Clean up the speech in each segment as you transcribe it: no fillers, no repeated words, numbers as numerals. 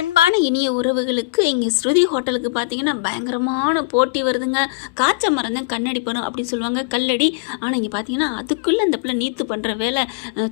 அன்பான இனிய உறவுகளுக்கு இங்கே ஸ்ருதி ஹோட்டலுக்கு பார்த்தீங்கன்னா பயங்கரமான போட்டி வருதுங்க. காய்ச்ச மரம் தான் கண்ணடி படும் அப்படின்னு சொல்லுவாங்க, கல்லடி. ஆனால் இங்கே பார்த்தீங்கன்னா அதுக்குள்ளே அந்த பிள்ளை நீத்து பண்ணுற வேலை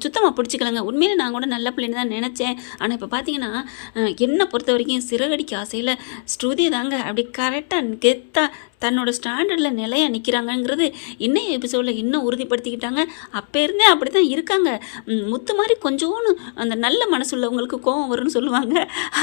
சுத்தமாக பிடிச்சிக்கலங்க. உண்மையிலே நான் கூட நல்ல பிள்ளைன்னு தான் நினச்சேன். ஆனால் இப்போ பார்த்தீங்கன்னா என்னை பொறுத்த வரைக்கும் சிறகடிக்கு ஆசையில் ஸ்ருதி தாங்க அப்படி கரெக்டாக கெத்தாக தன்னோட ஸ்டாண்டர்டில் நிலையாக நிற்கிறாங்கங்கிறது இன்னும் எபிசோடில் இன்னும் உறுதிப்படுத்திக்கிட்டாங்க. அப்போ இருந்தே அப்படி தான் இருக்காங்க. முத்து மாதிரி கொஞ்சோன்னு அந்த நல்ல மனசு உள்ளவங்களுக்கு கோவம் வரும்னு சொல்லுவாங்க.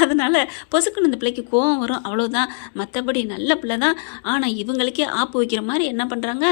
அதனால் பொசுக்குன்னு இந்த பிள்ளைக்கு கோவம் வரும், அவ்வளோதான். மற்றபடி நல்ல பிள்ளை தான். ஆனால் இவங்களுக்கே ஆப்பு வைக்கிற மாதிரி என்ன பண்ணுறாங்க,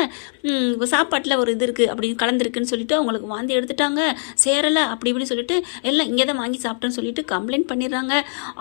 சாப்பாட்டில் ஒரு இது இருக்குது அப்படின்னு கலந்துருக்குன்னு சொல்லிட்டு அவங்களுக்கு வாந்தி எடுத்துட்டாங்க, சேரலை அப்படி இப்படின்னு சொல்லிட்டு எல்லாம் இங்கே தான் வாங்கி சாப்பிட்டேன்னு சொல்லிட்டு கம்ப்ளைண்ட் பண்ணிடுறாங்க.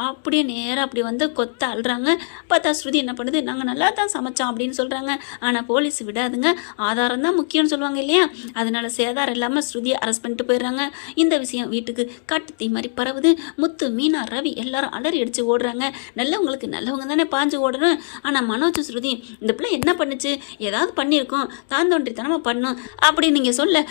அப்படியே நேராக அப்படி வந்து கொத்த அழுறாங்க. பார்த்தா ஸ்ருதி என்ன பண்ணுது, நாங்கள் நல்லா தான் சமைச்சோம் அப்படின்னு சொல்கிறாங்க. ஆனால் போலீஸ் விடாதுங்க, ஆதாரம் தான் முக்கியம்னு சொல்லுவாங்க இல்லையா. அதனால சேதாரம் இல்லாமல் ஸ்ருதியை அரெஸ்ட் பண்ணிட்டு போயிடுறாங்க. இந்த விஷயம் வீட்டுக்கு காட்டு தீ மாதிரி பரவுது. முத்து, மீனா, ரவி எல்லாரும் அலறி அடித்து ஓடுறாங்க. நல்லவங்களுக்கு நல்லவங்க தானே பாஞ்சு ஓடணும். ஆனால் மனோஜ் ஸ்ருதி இந்த பிள்ளை என்ன பண்ணுச்சு, ஏதாவது பண்ணியிருக்கோம், தாந்தோன்றித்தனமாக பண்ணும் அப்படின்னு நீங்கள் சொல்ல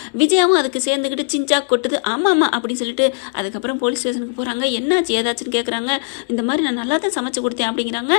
விஜயாவும் அதுக்கு சேர்ந்துக்கிட்டு சிஞ்சா கொட்டுது. ஆமாம்மா அப்படின்னு சொல்லிட்டு அதுக்கப்புறம் போலீஸ் ஸ்டேஷனுக்கு போகிறாங்க. என்னாச்சு ஏதாச்சுன்னு கேட்குறாங்க. இந்த மாதிரி நான் நல்லா தான் சமைச்சு கொடுத்தேன் அப்படிங்கிறாங்க.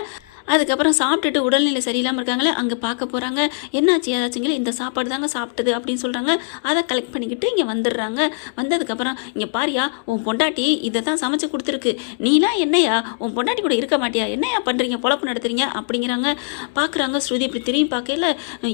அதுக்கப்புறம் சாப்பிட்டுட்டு உடல்நிலை சரியில்லாமல் இருக்காங்களே, அங்கே பார்க்க போகிறாங்க. என்னாச்சு ஏதாச்சுங்களே, இந்த சாப்பாடு தாங்க சாப்பிட்டது அப்படின்னு சொல்கிறாங்க. அதை கலெக்ட் பண்ணிக்கிட்டு இங்கே வந்துடுறாங்க. வந்ததுக்கப்புறம் இங்கே பாரியா, உன் பொண்டாட்டி இதை தான் சமைச்சு கொடுத்துருக்கு, நீலாம் என்னையா உன் பொண்டாட்டி கூட இருக்க மாட்டியா, என்னையா பண்ணுறீங்க, பொழப்பு நடத்துறீங்க அப்படிங்கிறாங்க. பார்க்குறாங்க ஸ்ருதி இப்படி திரும்பி பார்க்கல,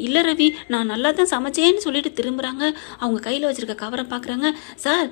இல்லை ரவி நான் நல்லா தான் சமைச்சேன்னு சொல்லிட்டு திரும்புகிறாங்க. அவங்க கையில் வச்சுருக்க கவரை பார்க்குறாங்க. சார்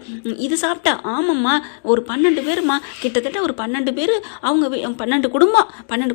இது சாப்பிட்டா, ஆமாம்மா ஒரு 12 பேருமா, கிட்டத்தட்ட ஒரு 12 பேர், அவங்க 12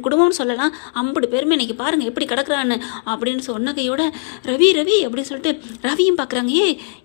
குடும்பம்னு சொல்லலாம். 50 பேருமே இன்னைக்கு பாருங்கள் எப்படி கிடக்குறான்னு அப்படின்னு சொன்ன கையோட ரவி ரவி அப்படின்னு சொல்லிட்டு ரவியும் பார்க்குறாங்க.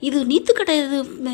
இது நீத்து கடை,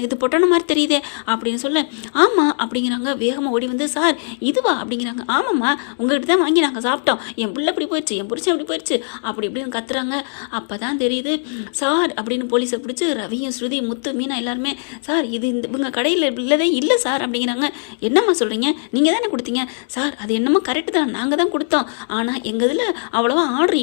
இது பொட்டன மாதிரி தெரியுதே அப்படின்னு சொல்ல, ஆமாம் அப்படிங்கிறாங்க. வேகமாக ஓடி வந்து, சார் இதுவா அப்படிங்கிறாங்க. ஆமாம்மா உங்கள்கிட்ட தான் வாங்கி நாங்கள் சாப்பிட்டோம், என் பிள்ளை இப்படி போயிடுச்சு, என் புருஷன் எப்படி போயிடுச்சு அப்படி இப்படின்னு கத்துறாங்க. அப்போ தான் தெரியுது சார் அப்படின்னு போலீஸை பிடிச்சி ரவியும் ஸ்ருதி, முத்து, மீனா எல்லாருமே, சார் இது இவங்க கடையில் இல்லதே இல்லை சார் அப்படிங்கிறாங்க. என்னம்மா சொல்கிறீங்க, நீங்கள் தானே கொடுத்தீங்க. சார் அது என்னமோ கரெக்டு தான், நாங்கள் தான் கொடுத்தோம், ஆனால் எங்கள் இதில் அவ்வளோவா ஆர்டர்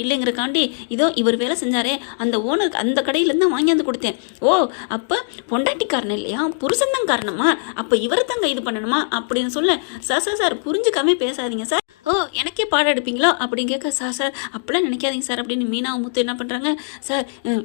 இல்லைங்கிறக்காண்டி இதோ இவர் வேலை செஞ்சாரே அந்த ஓனருக்கு அந்த கடையிலேருந்து தான் வாங்கியாந்து கொடுத்தேன். ஓ அப்போ பொண்டாட்டி காரணம் இல்லையா, புருஷன் தான் காரணமா, அப்போ இவரை தாங்க இது பண்ணணுமா அப்படின்னு சொல்ல, சார் சார் சார் புரிஞ்சுக்காமே பேசாதீங்க சார், ஓ எனக்கே பாடம் எடுப்பீங்களா அப்படின்னு கேட்க, சார் சார் அப்படிலாம் நினைக்காதீங்க சார் அப்படின்னு மீனா முத்து என்ன பண்ணுறாங்க. சார்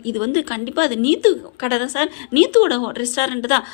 இது வந்து கண்டிப்பாக அது நீத்து கடை தான் சார், நீத்துவோட ரெஸ்டாரண்ட் தான்.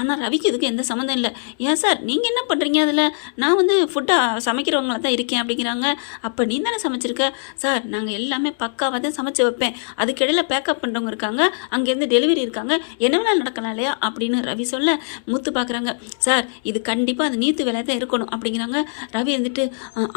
ஆனால் ரவிக்கு இதுக்கு எந்த சம்மந்தம் இல்லை. ஏன் சார் நீங்கள் என்ன பண்ணுறீங்க அதில், நான் வந்து ஃபுட்டாக சமைக்கிறவங்கள தான் இருக்கேன் அப்படிங்கிறாங்க. அப்போ நீ தானே சமைச்சிருக்க. சார் நாங்கள் எல்லாமே பக்காவாக தான் சமைச்சு வைப்பேன், அதுக்கிடையில் பேக்கப் பண்ணுறவங்க இருக்காங்க, அங்கேருந்து டெலிவரி இருக்காங்க, என்ன வேணாலும் நடக்கலாம் இல்லையா அப்படின்னு ரவி சொல்ல, முத்து பார்க்குறாங்க. சார் இது கண்டிப்பாக அது நீத்து வேலையை தான் இருக்கணும் அப்படிங்கிறாங்க. ரவி இருந்துட்டு,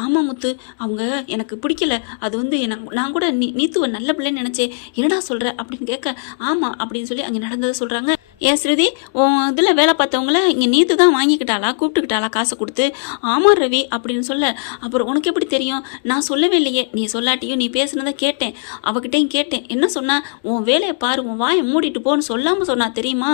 ஆமாம் முத்து அவங்க எனக்கு பிடிக்கல, அது வந்து நான் கூட நீத்துவை நல்ல பிள்ளைன்னு நினச்சேன், என்னடா சொல்கிற அப்படின்னு கேட்க, ஆமாம் அப்படின்னு சொல்லி அங்கே நடந்ததை சொல்கிறாங்க. ஏன் ஸ்ருதி உன் இதில் வேலை பார்த்தவங்கள இங்கே நீத்து தான் வாங்கிக்கிட்டாளா, கூப்பிட்டுக்கிட்டாளா காசை கொடுத்து. ஆமாம் ரவி அப்படின்னு சொல்ல, அப்புறம் உனக்கு எப்படி தெரியும், நான் சொல்லவே இல்லையே, நீ சொல்லாட்டியும் நீ பேசுனதை கேட்டேன், அவகிட்டையும் கேட்டேன், என்ன சொன்னா, உன் வேலையை பாரு, உன் வாயை மூடிட்டு போன்னு சொல்லாமல் சொன்னா தெரியுமா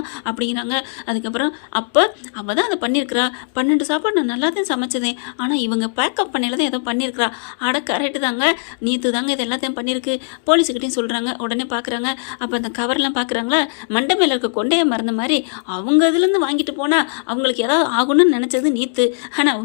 அப்படிங்கிறாங்க. அதுக்கப்புறம் அப்போ அவள் தான் அதை பண்ணியிருக்கிறா, 12 சாப்பாடு நான் நல்லா தான் சமைச்சதேன், ஆனால் இவங்க பேக்கப் பண்ணையில் தான் ஏதோ பண்ணியிருக்கிறா. அட கரெக்டு தாங்க, நீத்து தாங்க இது எல்லாத்தையும் பண்ணியிருக்கு போலீஸுக்கிட்டையும் சொல்கிறாங்க. உடனே பார்க்குறாங்க, அப்போ அந்த கவர்லாம் பார்க்குறாங்களா, மண்டை மேலே இருக்க கொண்டைய மறந்த மாதிரி அவங்க இதுலேருந்து வாங்கிட்டு போனால் அவங்களுக்கு ஏதாவது ஆகணும்னு நினச்சது நீத்து. ஆனால்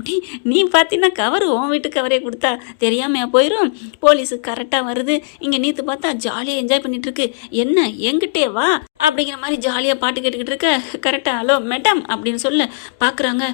நீ பார்த்தீங்கன்னா கவர் உன் வீட்டு கவரே கொடுத்தா தெரியாமையா போயிடும். போலீஸு கரெக்டாக வருது. இங்கே நீத்து பார்த்தா ஜாலியாக என்ஜாய் பண்ணிட்டு இருக்கு. என்ன என்கிட்டே வா அப்படிங்கிற மாதிரி ஜாலியாக பாட்டு கேட்டுக்கிட்டு இருக்க. கரெக்டாக ஹலோ மேடம் அப்படின்னு சொல்ல பார்க்குறாங்க.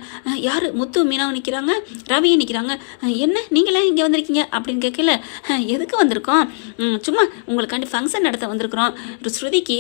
யார், முத்து மீனாவும் நிற்கிறாங்க, ரவியும் நிற்கிறாங்க. என்ன நீங்களே இங்கே வந்திருக்கீங்க அப்படின்னு கேட்கல, எதுக்கு வந்திருக்கோம், சும்மா உங்களுக்காண்டி ஃபங்க்ஷன் நடத்த வந்திருக்கிறோம், ஸ்ருதிக்கு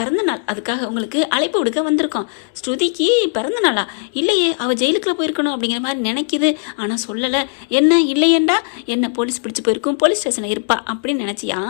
பிறந்த நாள், அதுக்காக உங்களுக்கு அழைப்பு விடுக்க வந்திருக்கோம். ஸ்ருதிக்கு பிறந்த நாளா, இல்லையே அவள் ஜெயிலுக்குள்ள போயிருக்கணும் அப்படிங்கிற மாதிரி நினைக்கிது, ஆனால் சொல்லலை. என்ன இல்லையேண்டா, என்ன போலீஸ் பிடிச்சி போயிருக்கும், போலீஸ் ஸ்டேஷனில் இருப்பா அப்படின்னு நினச்சியா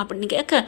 அப்படின்னு கேட்க,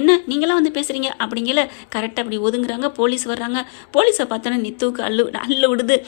என்ன நீங்களாம் வந்து பேசுகிறீங்க அப்படிங்கல. கரெக்டாக அப்படி ஒதுங்குறாங்க. போலீஸ் வர்றாங்க. போலீஸை பார்த்தோன்னா நித்துவுக்கு அல்லு விடுது.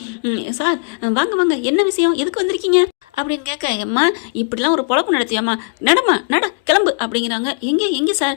சார் வாங்க வாங்க, என்ன விஷயம், எதுக்கு வந்திருக்கீங்க அப்படின்னு கேட்க, எம்மா இப்படிலாம் ஒரு பொழப்பு நடத்தியாம்மா, நடம்மா நட கிளம்பு அப்படிங்கிறாங்க. எங்கே சார்?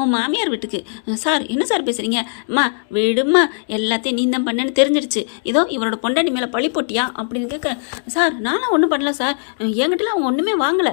உன் மாமியார் வீட்டுக்கு. சார் என்ன சார் பேசுகிறீங்க? அம்மா விடுமா, எல்லாத்தையும் நீ தான் பண்ணேன்னு தெரிஞ்சிடுச்சு, இதோ இவரோட பொண்டாட்டி மேலே பழி போட்டியா அப்படின்னு கேட்க, சார் நானும் ஒன்றும் பண்ணல சார், என்கிட்டலாம் அவங்க ஒன்றுமே வாங்கலை.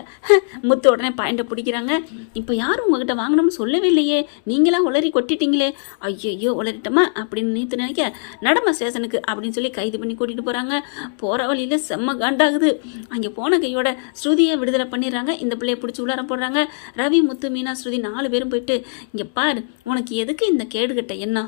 முத்து உடனே பாயிண்டை பிடிக்கிறாங்க. இப்போ யாரும் உங்ககிட்ட வாங்கணும்னு சொல்லவே இல்லையே, நீங்களாம் உளறி கொட்டிட்டீங்களே. ஐயோ உளறிட்டோமா அப்படின்னு நீத்து நினைக்க, நடமா ஸ்டேஷனுக்கு அப்படின்னு சொல்லி கைது பண்ணி கூட்டிகிட்டு போகிறாங்க. போகிற வழியில் செம்ம காண்டாகுது. அங்கே போன கையோட ஸ்ருதியை விடுதலை பண்ணிடுறாங்க. இந்த பிள்ளையை பிடிச்சி உள்ளார போடுறாங்க. ரவி, முத்து, மீனா, ஸ்ருதி 4 பேரும் போயிட்டு, இங்கே பாரு உனக்கு எதுக்கு இந்த கேடுகட்ட என்ன,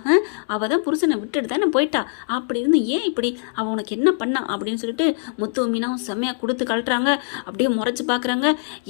அவள் தான் புருஷனை விட்டுட்டு தானே போயிட்டா, அப்படி இருந்து ஏன் இப்படி, அவள் உனக்கு என்ன பண்ணா அப்படின்னு சொல்லிட்டு முத்து மீனாவும் செம்மையாக கொடுத்து கழட்டுறாங்க. அப்படியே முறைச்சி பார்க்குறாங்க.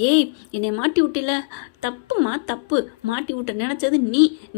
ஏய் என்னை மாட்டி விட்டில, தப்புமா தப்பு, மாட்டி விட்ட நினச்சது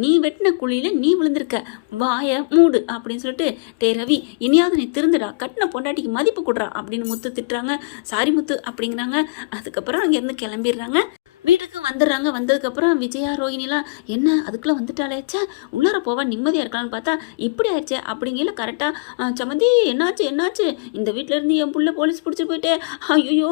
நீ வெட்டின குழியில் நீ விழுந்திருக்க, வாய மூடு அப்படின்னு சொல்லிட்டு, டே ரவி இனியாவது நீ திருந்துடா, கட்டின பொண்டாட்டிக்கு மதிப்பு கொடுறா அப்படின்னு முத்து திட்டுறாங்க. சாரி முத்து அப்படிங்கிறாங்க. அதுக்கப்புறம் அங்கேருந்து கிளம்பிடுறாங்க. வீட்டுக்கு வந்துடுறாங்க. வந்ததுக்கப்புறம் விஜயா, ரோஹினிலாம் என்ன அதுக்குள்ளே வந்துட்டாலேச்சா, உள்ளார போவா நிம்மதியாக இருக்கலாம்னு பார்த்தா இப்படி ஆயிடுச்சே அப்படிங்கல. கரெக்டாக சம்மந்தி என்னாச்சு, இந்த வீட்டிலேருந்து என் புள்ள போலீஸ் பிடிச்சி போயிட்டே, ஐயோ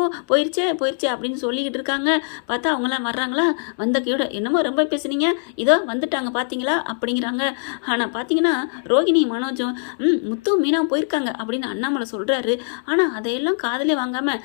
போயிடுச்சே அப்படின்னு சொல்லிக்கிட்டு இருக்காங்க. பார்த்தா அவங்களாம் வர்றாங்களா, வந்த கையோட என்னமோ ரொம்ப பேசுனீங்க, இதோ வந்துட்டாங்க பார்த்தீங்களா அப்படிங்கிறாங்க. ஆனால் பார்த்தீங்கன்னா ரோஹினி மனோஜும் முத்து மீனாவும் போயிருக்காங்க அப்படின்னு அண்ணாமலை சொல்கிறாரு. ஆனால் அதையெல்லாம் காதலே வாங்காமல்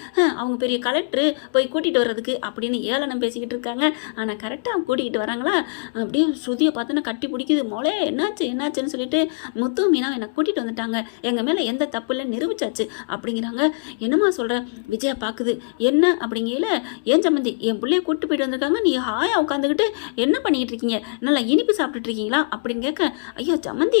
அவங்க பெரிய கலெக்டரு போய் கூட்டிகிட்டு வர்றதுக்கு அப்படின்னு ஏளனம் பேசிக்கிட்டு இருக்காங்க. ஆனால் கரெக்டாக கூட்டிகிட்டு வராங்களா, அப்படியே ஸ்ருதியை பார்த்தோன்னா கட்டி பிடிக்குது. மொழே என்னாச்சுன்னு சொல்லிட்டு, முத்து மீனா என்னை கூட்டிகிட்டு வந்துட்டாங்க, எங்கள் மேலே எந்த தப்பு இல்லைன்னு நிரூபிச்சாச்சு அப்படிங்கிறாங்க. என்னம்மா சொல்கிற? விஜயா பார்க்குது. என்ன அப்படிங்கல, ஏன் சம்மந்தி என் பிள்ளைய கூப்பிட்டு போயிட்டு வந்திருக்காங்க, நீ ஹாயா உட்காந்துக்கிட்டு என்ன பண்ணிக்கிட்டு இருக்கீங்க, நல்லா இனிப்பு சாப்பிட்டுட்டு இருக்கீங்களா அப்படின்னு கேட்க, ஐயோ சம்மந்தி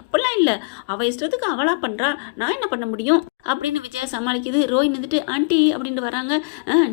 அப்படிலாம் இல்லை, அவள் இஷ்டத்துக்கு அவளாக பண்ணுறா, நான் என்ன பண்ண முடியும் அப்படின்னு விஜயா சமாளிக்குது. ரோஹினி வந்துட்டு ஆண்டி அப்படின்ட்டு வராங்க.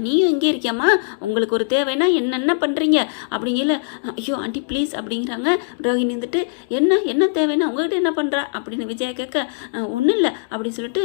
நீயும் இங்கே இருக்கியாம்மா, உங்களுக்கு ஒரு தேவைன்னா என்னென்ன பண்ணுறீங்க அப்படிங்கல. ஐயோ ஆண்டி ப்ளீஸ் அப்படிங்கிறாங்க. ரோஹினி வந்துட்டு என்ன தேவைன்னா உங்ககிட்ட என்ன பண்ணுறா அப்படின்னு விஜயா கேட்க, ஒன்றும் இல்லை அப்படின்னு சொல்லிட்டு,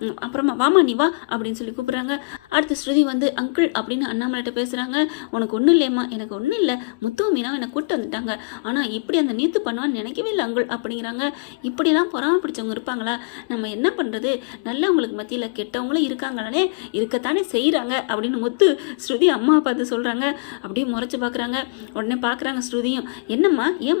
அப்புறமா வாமா நீ வா அப்படின்னு சொல்லி கூப்பிட்றாங்க. அடுத்து ஸ்ருதி வந்து அங்கிள் அப்படின்னு அண்ணாமலைகிட்ட பேசுகிறாங்க. உனக்கு ஒன்றும் இல்லையம்மா, எனக்கு ஒன்றும் இல்லை, முத்து மீனா என்னை கூப்பிட்டு வந்துட்டாங்க, ஆனால் இப்படி அந்த நீத்து பண்ணுவான்னு நினைக்கவே இல்லை அங்கிள் அப்படிங்கிறாங்க. இப்படிலாம் பொறாம பிடிச்சவங்க இருப்பாங்களா, நம்ம என்ன பண்ணுறது, நல்லவங்களுக்கு மத்தியில் கெட்டவங்களும் இருக்காங்களே, இருக்கத்தானே செய்கிறாங்க அப்படின்னு முத்து ஸ்ருதி அம்மா பார்த்து சொல்கிறாங்க. அப்படியே முறைச்சி பார்க்குறாங்க. உடனே பார்க்குறாங்க ஸ்ருதியும், என்னம்மா ஏன்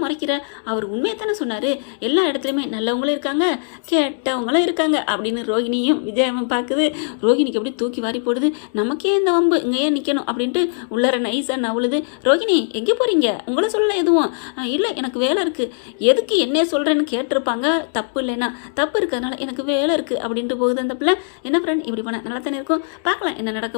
முறைக்கிற, அவர் உண்மையை தானே சொன்னார், எல்லா இடத்துலையுமே நல்லவங்களும் இருக்காங்க கெட்டவங்களும் இருக்காங்க அப்படின்னு ரோஹினியும் விஜயாவும் பார்க்குது. ரோஹினிக்கு அப்படியே தூக்கி வாரி போடுது. நமக்கே இந்த வம்பு, இங்கே ஏன் நிற்கணும் அப்படின்ட்டு உள்ளார நைஸாக நவுளுது. ரோஹினி எங்கே போகிறீங்க, உங்களை சொல்ல எதுவும் இல்லை, எனக்கு வேலை இருக்குது, எதுக்கு என்ன சொல்கிறேன்னு கேட்டிருப்பாங்க, தப்பு இல்லைன்னா, தப்பு இருக்கிறதுனால எனக்கு வேலை இருக்குது அப்படின்ட்டு போகுது அந்த பிள்ளை. என்ன ஃப்ரெண்ட் இப்படி போனால் நல்லா தானே இருக்கும், பார்க்கலாம் என்ன நடக்க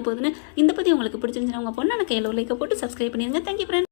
போகுதுன்னு. இந்த பற்றி உங்களுக்கு பிடிச்சிருந்துச்சுன்னா உங்கள் பொண்ணான கையில் லைக்கை போட்டு சப்ஸ்கிரைப் பண்ணிடுங்க. Thank you friend.